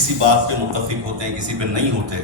کسی بات پہ متفق ہوتے ہیں، کسی پہ نہیں ہوتے،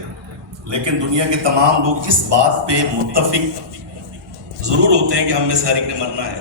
لیکن دنیا کے تمام لوگ اس بات پہ متفق ضرور ہوتے ہیں کہ ہم میں سے ہر ایک نے مرنا ہے۔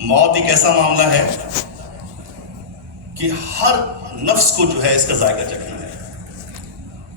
موت ایک ایسا معاملہ ہے کہ ہر نفس کو جو ہے اس کا ذائقہ چکھنا ہے۔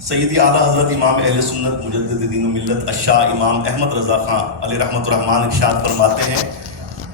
سیدی اعلیٰ حضرت امام اہل سنت مجدد دین و ملت الشاہ امام احمد رضا خان علیہ رحمۃ الرحمٰن ارشاد فرماتے ہیں،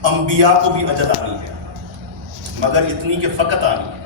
انبیاء کو بھی اجل آنی ہے، مگر اتنی کہ فقط آنی ہے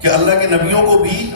کہ اللہ کے نبیوں کو بھی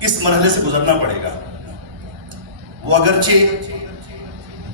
اس مرحلے سے گزرنا پڑے گا۔ وہ اگرچہ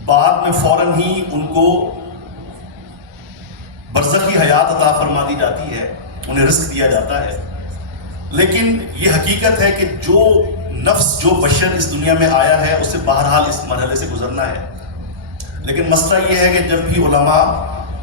بعد میں فوراً ہی ان کو برزخی حیات عطا فرما دی جاتی ہے، انہیں رزق دیا جاتا ہے، لیکن یہ حقیقت ہے کہ جو نفس، جو بشر اس دنیا میں آیا ہے، اسے بہرحال اس مرحلے سے گزرنا ہے۔ لیکن مسئلہ یہ ہے کہ جب بھی علماء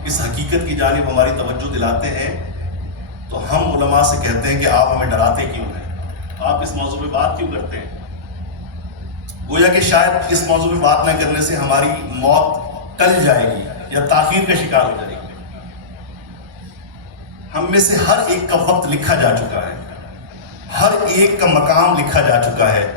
اس حقیقت کی جانب ہماری توجہ دلاتے ہیں تو ہم علماء سے کہتے ہیں کہ آپ ہمیں ڈراتے کیوں ہیں، آپ اس موضوع پہ بات کیوں کرتے ہیں؟ گویا کہ شاید اس موضوع پہ بات نہ کرنے سے ہماری موت ٹل جائے گی یا تاخیر کا شکار ہو جائے گی۔ ہم میں سے ہر ایک کا وقت لکھا جا چکا ہے، ہر ایک کا مقام لکھا جا چکا ہے،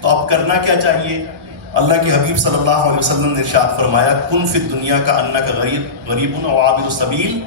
تو اب کرنا کیا چاہیے؟ اللہ کے حبیب صلی اللہ علیہ وسلم نے ارشاد فرمایا، کن فی الدنیا کا انک غریب و عابر السبیل،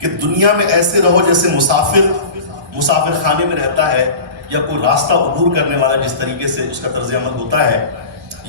کہ دنیا میں ایسے رہو جیسے مسافر خانے میں رہتا ہے یا کوئی راستہ عبور کرنے والا جس طریقے سے اس کا طرز عمل ہوتا ہے۔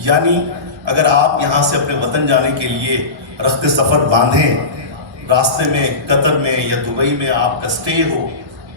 یعنی اگر آپ یہاں سے اپنے وطن جانے کے لیے رخت سفر باندھیں، راستے میں قطر میں یا دبئی میں آپ کا سٹے ہو،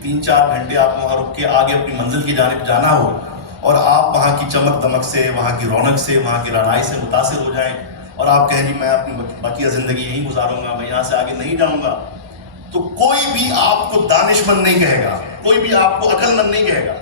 3-4 گھنٹے آپ وہاں رک کے آگے اپنی منزل کی جانب جانا ہو، اور آپ وہاں کی چمک دمک سے، وہاں کی رونق سے، وہاں کی رعنائی سے متاثر ہو جائیں اور آپ کہیں جی میں اپنی باقیہ زندگی یہیں گزاروں گا، میں یہاں سے آگے نہیں جاؤں گا، تو کوئی بھی آپ کو دانش مند نہیں کہے گا، کوئی بھی آپ کو عقل مند نہیں کہے گا۔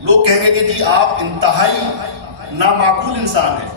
لوگ کہیں گے کہ جی آپ انتہائی نامعقول انسان ہیں،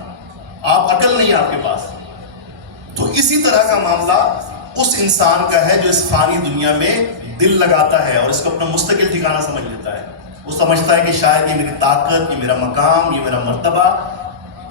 آپ عقل نہیں آپ کے پاس۔ تو اسی طرح کا معاملہ اس انسان کا ہے جو اس فانی دنیا میں دل لگاتا ہے اور اس کو اپنا مستقل ٹھکانہ سمجھ لیتا ہے۔ وہ سمجھتا ہے کہ شاید یہ میری طاقت، یہ میرا مقام، یہ میرا مرتبہ،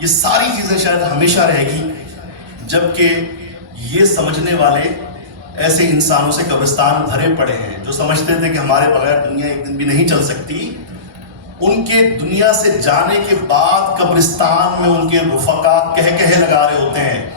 یہ ساری چیزیں شاید ہمیشہ رہے گی، جبکہ یہ سمجھنے والے ایسے انسانوں سے قبرستان بھرے پڑے ہیں جو سمجھتے تھے کہ ہمارے بغیر دنیا ایک دن بھی نہیں چل سکتی۔ ان کے دنیا سے جانے کے بعد قبرستان میں ان کے رفقا کہہ لگا رہے ہوتے ہیں،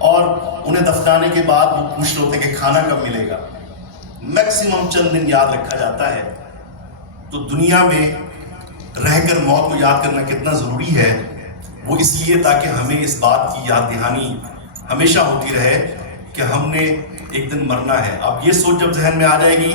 اور انہیں دفنانے کے بعد وہ پوچھ رہے ہوتے ہیں کہ کھانا کب ملے گا۔ میکسیمم چند دن یاد رکھا جاتا ہے۔ تو دنیا میں رہ کر موت کو یاد کرنا کتنا ضروری ہے، وہ اس لیے تاکہ ہمیں اس بات کی یاد دہانی ہمیشہ ہوتی رہے کہ ہم نے ایک دن مرنا ہے۔ اب یہ سوچ جب ذہن میں آ جائے گی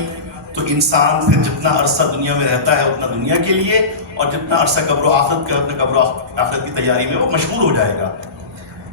تو انسان پھر جتنا عرصہ دنیا میں رہتا ہے اتنا دنیا کے لیے، اور جتنا عرصہ قبر و آخرت کا، اپنے قبر و آخرت کی تیاری میں وہ مشغول ہو جائے گا۔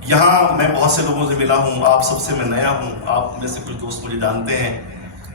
یہاں میں بہت سے لوگوں سے ملا ہوں، آپ سب سے میں نیا ہوں، آپ میں سے کچھ دوست مجھے جانتے ہیں،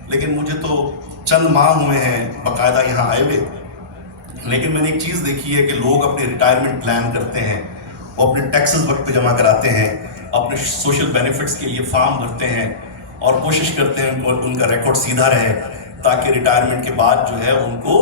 لیکن مجھے تو چند ماہ ہوئے ہیں باقاعدہ یہاں آئے ہوئے، لیکن میں نے ایک چیز دیکھی ہے کہ لوگ اپنے ریٹائرمنٹ پلان کرتے ہیں، وہ اپنے ٹیکسز وقت پہ جمع کراتے ہیں، اپنے سوشل بینیفٹس کے لیے فارم بھرتے ہیں اور کوشش کرتے ہیں ان کا ریکارڈ سیدھا رہے تاکہ ریٹائرمنٹ کے بعد جو ہے ان کو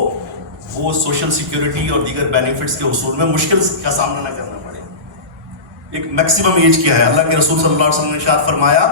وہ سوشل سیکیورٹی اور دیگر بینیفٹس کے حصول میں مشکل کا سامنا نہ کرنا پڑے۔ ایک میکسیمم ایج کیا ہے؟ اللہ کے رسول صلی اللہ علیہ وسلم نے ارشاد فرمایا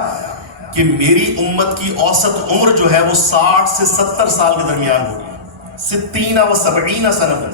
کہ میری امت کی اوسط عمر جو ہے وہ 60 سے 70 سال کے درمیان ہوگی، 60 و 70 سنۃ،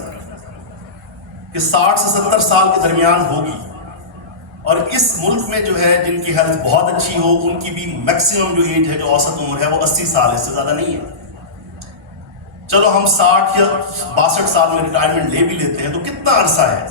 کہ 60 سے 70 سال کے درمیان ہوگی۔ اور اس ملک میں جو ہے جن کی ہیلتھ بہت اچھی ہو ان کی بھی میکسیمم جو ایج ہے، جو اوسط عمر ہے، وہ 80 سال، اس سے زیادہ نہیں ہے۔ چلو ہم 60 یا 62 سال میں ریٹائرمنٹ لے بھی لیتے ہیں تو کتنا عرصہ ہے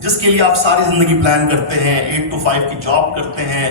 جس کے لیے آپ ساری زندگی پلان کرتے ہیں، 8 to 5 کی جاب کرتے ہیں،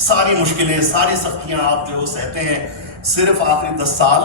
ساری مشکلیں، ساری سختیاں آپ جو سہتے ہیں صرف آخری 10 سال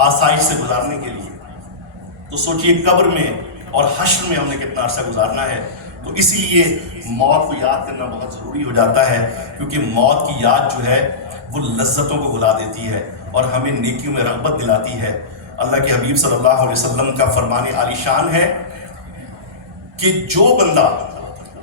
آسائش سے گزارنے کے لیے۔ تو سوچئے قبر میں اور حشر میں ہم نے کتنا عرصہ گزارنا ہے۔ تو اسی لیے موت کو یاد کرنا بہت ضروری ہو جاتا ہے، کیونکہ موت کی یاد جو ہے وہ لذتوں کو بھلا دیتی ہے اور ہمیں نیکیوں میں رغبت دلاتی ہے۔ اللہ کے حبیب صلی اللہ علیہ وسلم کا فرمان عالی شان ہے کہ جو بندہ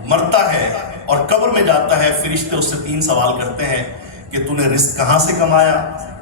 مرتا ہے اور قبر میں جاتا ہے، فرشتے اس سے 3 سوال کرتے ہیں کہ تو نے رزق کہاں سے کمایا،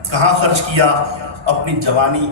کہاں خرچ کیا، اپنی جوانی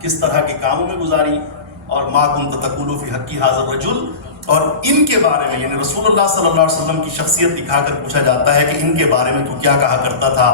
کس طرح کے کاموں میں گزاری، اور ما کنت تقول فی حق ھذا الرجل، اور ان کے بارے میں یعنی رسول اللہ صلی اللہ علیہ وسلم کی شخصیت دکھا کر پوچھا جاتا ہے کہ ان کے بارے میں تو کیا کہا کرتا تھا۔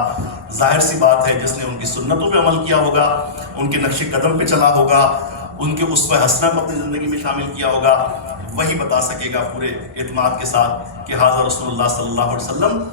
ظاہر سی بات ہے جس نے ان کی سنتوں پہ عمل کیا ہوگا ان کے نقش قدم پہ چلا ہوگا، ان کے اسوہ حسنہ کو اپنی زندگی میں شامل کیا ہوگا، وہی بتا سکے گا پورے اعتماد کے ساتھ کہ حاضر رسول اللہ صلی اللہ علیہ وسلم۔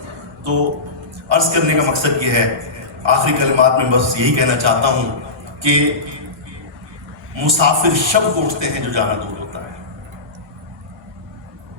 تو عرض کرنے کا مقصد یہ ہے، آخری کلمات میں بس یہی کہنا چاہتا ہوں کہ مسافر شب کو اٹھتے ہیں جو جانا دور ہوتا ہے۔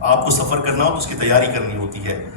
آپ کو سفر کرنا ہو تو اس کی تیاری کرنی ہوتی ہے۔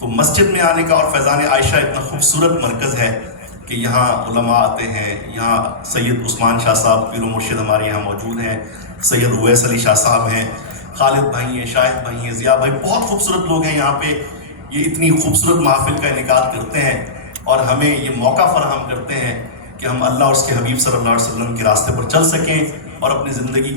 تو مسجد میں آنے کا اور فیضان عائشہ اتنا خوبصورت مرکز ہے کہ یہاں علماء آتے ہیں، یہاں سید عثمان شاہ صاحب پیر و مرشد ہمارے یہاں موجود ہیں، سید اویس علی شاہ صاحب ہیں، خالد بھائی ہیں، شاہد بھائی ہیں، ضیاء بھائی، بہت خوبصورت لوگ ہیں یہاں پہ۔ یہ اتنی خوبصورت محفل کا انعقاد کرتے ہیں اور ہمیں یہ موقع فراہم کرتے ہیں کہ ہم اللہ اور اس کے حبیب صلی اللہ علیہ وسلم کے راستے پر چل سکیں اور اپنی زندگی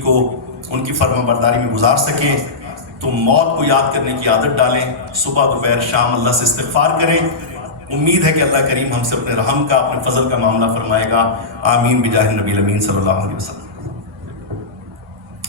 کو ان کی فرما برداری میں گزار سکیں۔ تو موت کو یاد کرنے کی عادت ڈالیں، صبح دوپہر شام اللہ سے استغفار کریں۔ امید ہے کہ اللہ کریم ہم سے اپنے رحم کا، اپنے فضل کا معاملہ فرمائے گا۔ آمین بجاہ نبی الامین صلی اللہ علیہ وسلم۔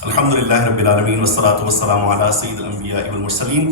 الحمدللہ رب العالمین والصلاة والسلام علی سید الانبیاء والمرسلین۔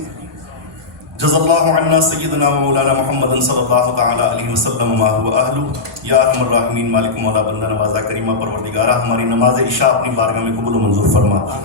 جزا اللہ عنا سیدنا مولانا محمد صلی اللہ تعالی علیہ وسلم ما هو اہلہ۔ یا ارحم الراحمین، مالک مولا بندہ نوازا کریمہ پروردگارہ، ہماری نماز عشاء اپنی بارگاہ میں قبول و منظور فرما۔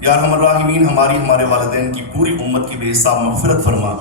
یا ارحم الراحمین، ہمارے والدین کی پوری امت کی بے حساب مغفرت فرما۔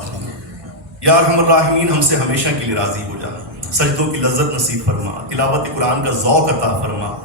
یا ارحم الراحمین، ہم سے ہمیشہ کے لیے راضی ہو جا، سجدوں کی لذت نصیب فرما، تلاوت قرآن کا ذوق عطا فرما۔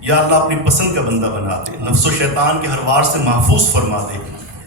یا اللہ اپنی پسند کا بندہ بنا دے، نفس و شیطان کے ہر وار سے محفوظ فرما دے۔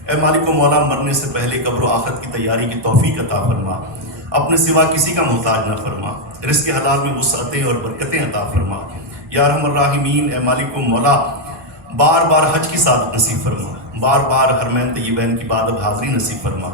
اے مالک و مولا، مرنے سے پہلے قبر و آخرت کی تیاری کی توفیق عطا فرما، اپنے سوا کسی کا محتاج نہ فرما، رزق حلال میں وسعتیں اور برکتیں عطا فرما۔ یا ارحم الراحمین، اے مالک و مولا، بار بار حج کی سعادت نصیب فرما، بار بار حرمین طیبین کی بادب حاضری نصیب فرما۔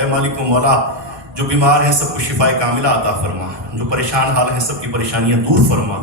اے مالک و مولا، جو بیمار ہیں سب کو شفاء کاملہ عطا فرما، جو پریشان حال ہیں سب کی پریشانیاں دور فرما۔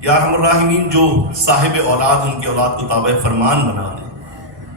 یا ارحم الراحمین، جو صاحب اولاد ان کی اولاد کو تابع فرمان بنا دے،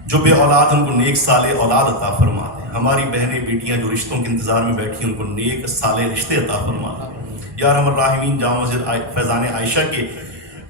جو بے اولاد ان کو نیک صالح اولاد عطا فرما دے۔ ہماری بہنیں بیٹیاں جو رشتوں کے انتظار میں بیٹھی ان کو نیک صالح رشتے عطا فرما دے۔ یا ارحم الراحمین، جامع مسجد فیضان عائشہ کے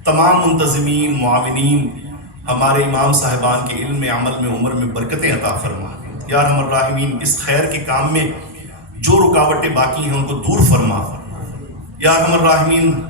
تمام منتظمین، معاونین، ہمارے امام صاحبان کے علم میں، عمل میں، عمر میں برکتیں عطا فرما۔ یا ارحم الراحمین، اس خیر کے کام میں جو رکاوٹیں باقی ہیں ان کو دور فرما۔ یا ارحم الراحمین،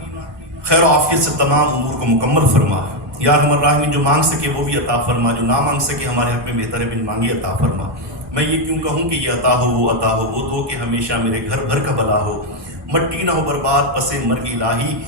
خیر و عافیت سے تمام امور کو مکمل فرما۔ یا ارحم الراحمین، جو مانگ سکے وہ بھی عطا فرما، جو نہ مانگ سکے ہمارے حق میں بہتر ہے بن مانگی عطا فرما۔ میں یہ کیوں کہوں کہ یہ عطا ہو وہ عطا ہو، وہ دو کہ ہمیشہ میرے گھر بھر کا بلا ہو، مٹی نہ ہو برباد پس مرگ الہی،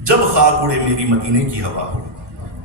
جب خاک اڑے میری مدینے کی ہوا ہو۔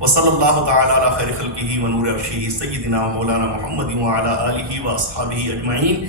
وصلی اللہ تعالی علی خیر خلقہ ونور عرشہ سیدنا مولانا محمد وعلی آلہ واصحابہ اجمعین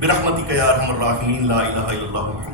برحمتک یا ارحم الراحمین، لا الہ الا اللہ۔